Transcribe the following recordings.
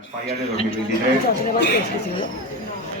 Las fallas de 2023,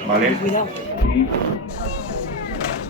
¿vale? Y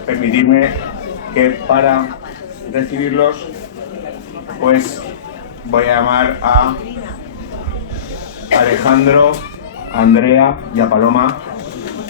permitidme que para recibirlos, pues voy a llamar a Alejandro, a Andrea y a Paloma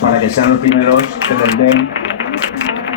para que sean los primeros que les den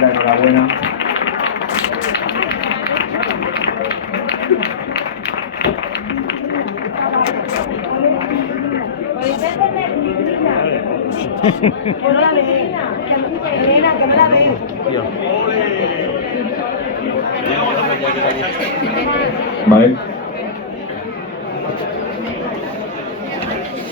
la enhorabuena. Que no la ve, Elena, que no la ve. Vale.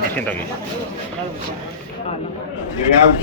Me siento aquí. Yo ya,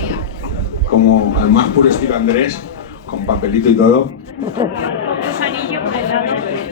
como al más puro estilo Andrés, con papelito y todo.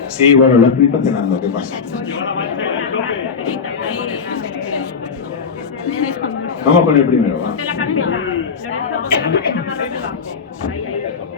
Sí, bueno, lo he escrito cenando, ¿qué pasa? Vamos con el primero, va. De la carpeta. Lorenzo, ponte la carpeta más arriba.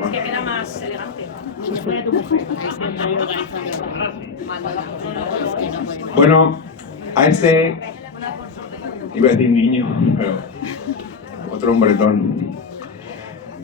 Es que queda más elegante. Bueno, a este, iba a decir niño, pero otro hombretón.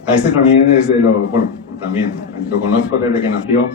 A este también es de lo, bueno, también, lo conozco desde que nació.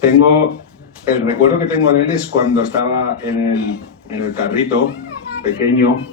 El recuerdo que tengo de él es cuando estaba en el carrito, pequeño,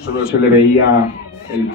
solo se le veía el...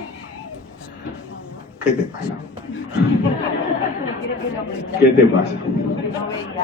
¿Qué te pasa? ¿Qué te pasa?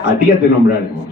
A ti ya te nombraremos.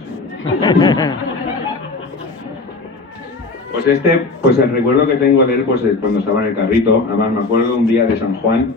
Pues el recuerdo que tengo de él, pues es cuando estaba en el carrito. Además me acuerdo un día de San Juan,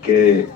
que,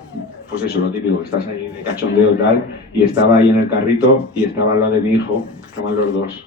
pues eso, lo típico, que estás ahí de cachondeo y tal, y estaba ahí en el carrito, y estaba al lado de mi hijo, estaban los dos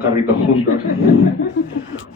carritos juntos,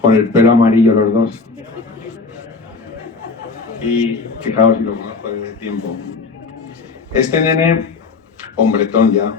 con el pelo amarillo los dos. Y fijaos si lo conozco desde tiempo. Este nene, hombretón ya,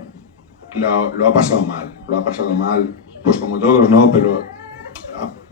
lo ha pasado mal, pues como todos, ¿no? Pero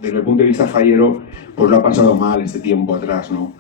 desde el punto de vista fallero, pues lo ha pasado mal este tiempo atrás, ¿no?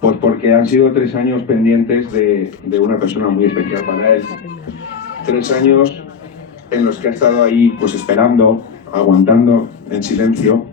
Pues porque han sido 3 años pendientes de una persona muy especial para él. 3 años en los que ha estado ahí, pues esperando, aguantando en silencio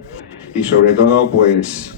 y sobre todo, pues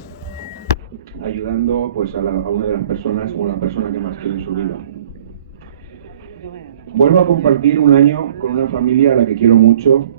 ayudando pues a una de las personas o a la persona que más quiere en su vida. Vuelvo a compartir un año con una familia a la que quiero mucho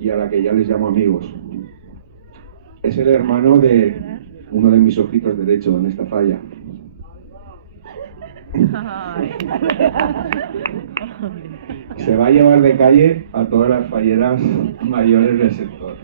y a la que ya les llamo amigos. Es el hermano de uno de mis ojitos derecho en esta falla. Se va a llevar de calle a todas las falleras mayores del sector.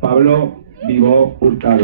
Pablo Vivó Hurtado.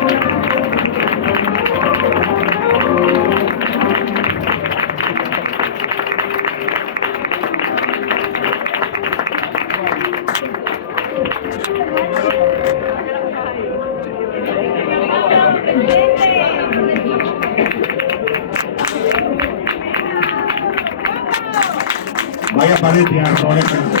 Vaya paletia, por ejemplo.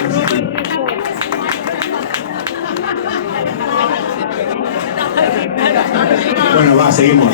Bueno, va, seguimos.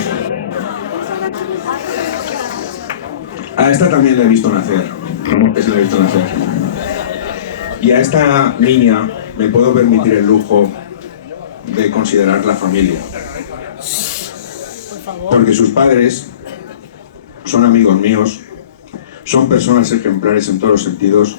A esta también la he visto nacer. ¿Cómo que se la he visto nacer? Y a esta niña me puedo permitir el lujo de considerarla familia. Porque sus padres son amigos míos, son personas ejemplares en todos los sentidos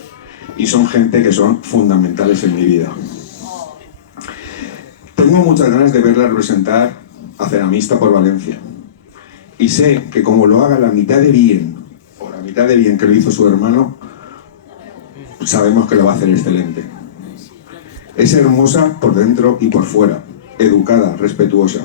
y son gente que son fundamentales en mi vida. Tengo muchas ganas de verla representar a Ceramista por Valencia. Y sé que como lo haga la mitad de bien, o la mitad de bien que lo hizo su hermano, sabemos que lo va a hacer excelente. Es hermosa por dentro y por fuera, educada, respetuosa.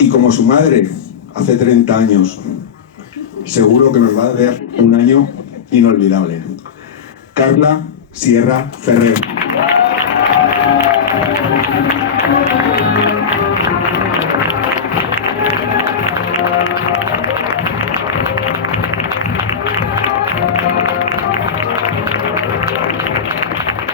Y como su madre hace 30 años, seguro que nos va a dar un año inolvidable. Carla Sierra Ferrer.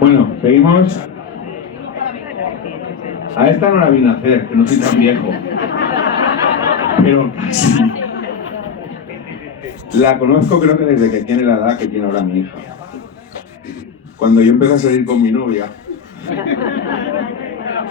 Bueno, seguimos. A esta no la vine a hacer, que no soy tan viejo. Pero casi. La conozco creo que desde que tiene la edad que tiene ahora mi hija. Cuando yo empecé a salir con mi novia,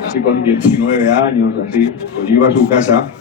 así con 19 años, así, pues yo iba a su casa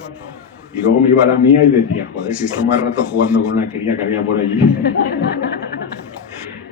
y luego me iba a la mía y decía, joder, si estoy más rato jugando con una cría que había por allí.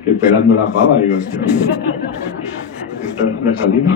Que pelando la pava, digo, hostia, esta no ha salido.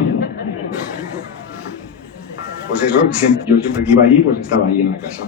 Pues eso, yo siempre que iba allí, pues estaba allí en la casa.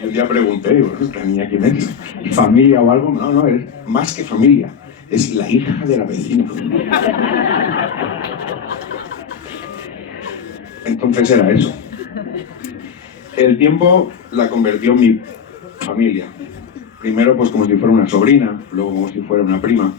Y un día pregunté, digo, ¿esta niña quién es? ¿Familia o algo? No, no, es más que familia, es la hija de la vecina. Entonces era eso. El tiempo la convirtió en mi familia. Primero pues como si fuera una sobrina, luego como si fuera una prima.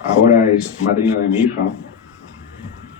Ahora es madrina de mi hija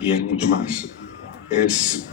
y es mucho más. Es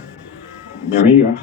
mi amiga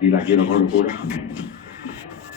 y la quiero con locura.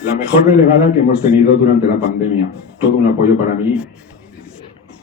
La mejor delegada que hemos tenido durante la pandemia. Todo un apoyo para mí.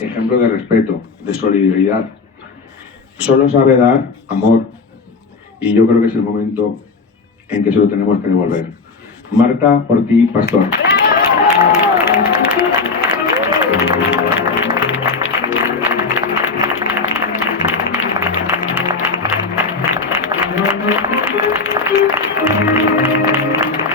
Ejemplo de respeto, de solidaridad. Solo sabe dar amor y yo creo que es el momento en que se lo tenemos que devolver. Marta Ortiz Pastor.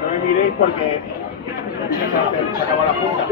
No me miréis porque se acabó la junta.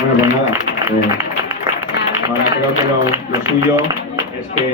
Bueno, pues nada. Ahora creo que lo suyo es que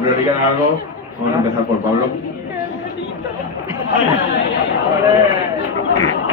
me digan algo. Vamos a empezar por Pablo.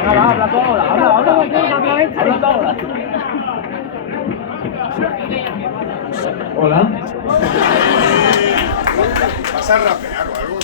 Habla toda. Hola. ¿Vas a rapear o algo?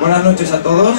Buenas noches a todos.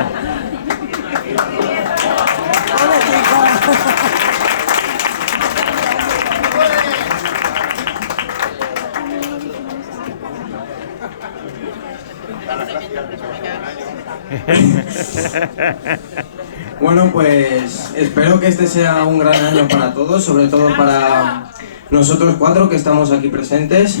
Bueno, pues espero que este sea un gran año para todos, sobre todo para nosotros cuatro que estamos aquí presentes.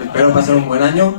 Espero pasar un buen año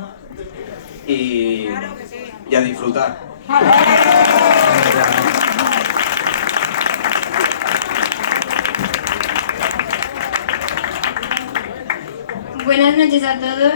y a disfrutar. Buenas noches a todos.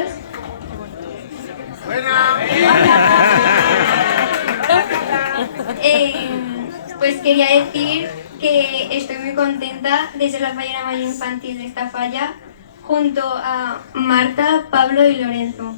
Pues quería decir que estoy muy contenta de ser la fallera mayor infantil de esta falla, junto a Marta, Pablo y Lorenzo.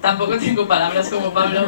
Tampoco tengo palabras como Pablo,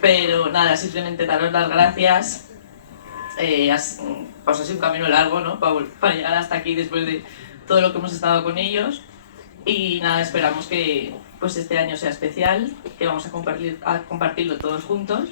pero nada, simplemente daros las gracias. Pues ha sido un camino largo, ¿no? Para llegar hasta aquí después de todo lo que hemos estado con ellos. Y nada, esperamos que pues este año sea especial, que vamos a compartirlo todos juntos.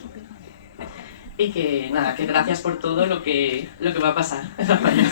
Y que nada, que gracias por todo lo que va a pasar en la falla.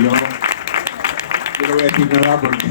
Yo no voy a decir nada porque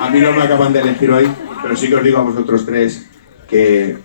a mí no me acaban de elegir hoy, pero sí que os digo a vosotros tres que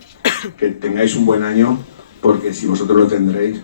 tengáis un buen año, porque si vosotros lo tenéis,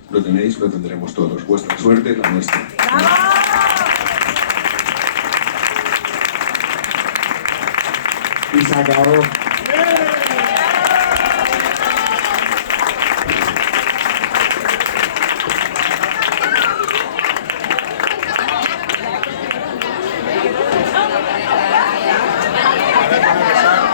lo tendremos todos. Vuestra suerte es la nuestra. Y se acabó.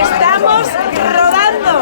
Estamos rodando.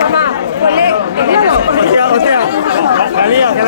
Mamá, ponle. Hostia, que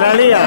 la lía.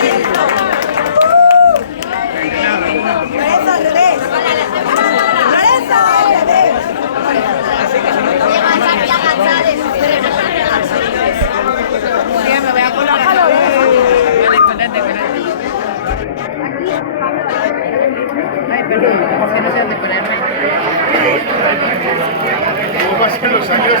¿Cómo pasan los años?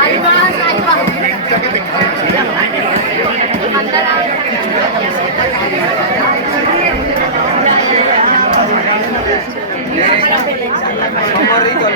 Hay más. Que te Somos ricos,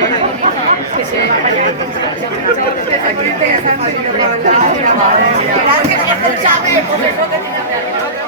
Gracias, escúchame, profesor, que tiene